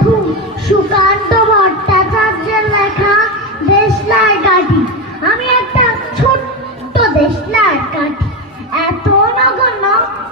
বন্ধু সুকান্ত ভট্টাচার্যের লেখা দেশলাই কাঠি। আমি একটা ছোট্ট দেশলাই কাঠি, এত নগণ্য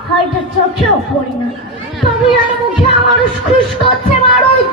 হয়তো চোখেও পড়ি না, তবে যেন মুখে আমার উসখুস করছে মারুদ,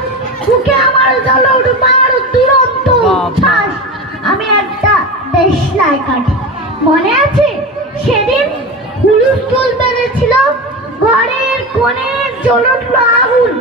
মুখে আমার জলুর মারুদ দুরন্ত উচ্ছ্বাস। আমি একটা দেশলাই কাঠি। মনে আছে সেদিন হুলস্থুল বেড়েছিল, ঘরের কোণের জ্বলে উঠল আগুন,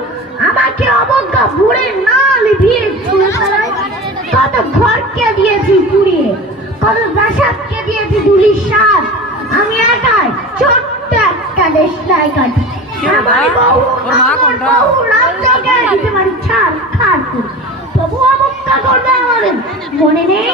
আমাকে অবজ্ঞা ভরে না লিভিয়ে চলে ফেলায়। কত ঘরকে দিয়েছি পুড়িয়ে, কত প্রাসাদকে দিয়েছি ধুলির স্বাদ, আমি একাই ছোট্ট একটা দেশলাই কাঠি। আমার বউ রাজ্যকে দিতে পারি ছাড় খাড় করে, তবু অবজ্ঞা করবে আমাদের। মনে নেই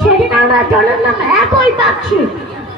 সেদিন আমরা চললাম একই পাক্ষে,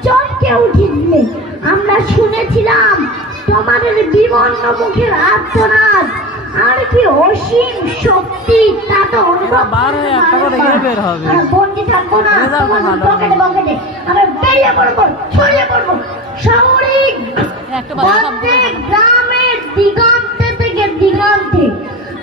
চমকে উঠেছিলে। আমরা শুনেছিলাম তোমাদের বিবর্ণ মুখের আর্তনাদ, আর কি অসীম শক্তি তা তো অনুভব বন্দি থাকবো না তোমাদের পকেটে পকেটে। আমরা বেরিয়ে পড়বো, ছড়িয়ে পড়বো শহরের গ্রামের দিগন্তে থেকে দিগন্তে।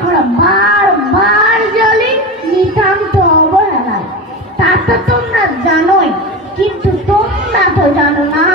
আমরা বার জ্বলি নিতান্ত অবহেলায়, তা তো তোমরা জানোই, কিন্তু তোমরা তো জানো না।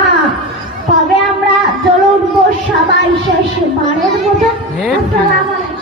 তবে আমরা চলে উঠবো সবাই শেষবারের মতো। আসসালামু আলাইকুম।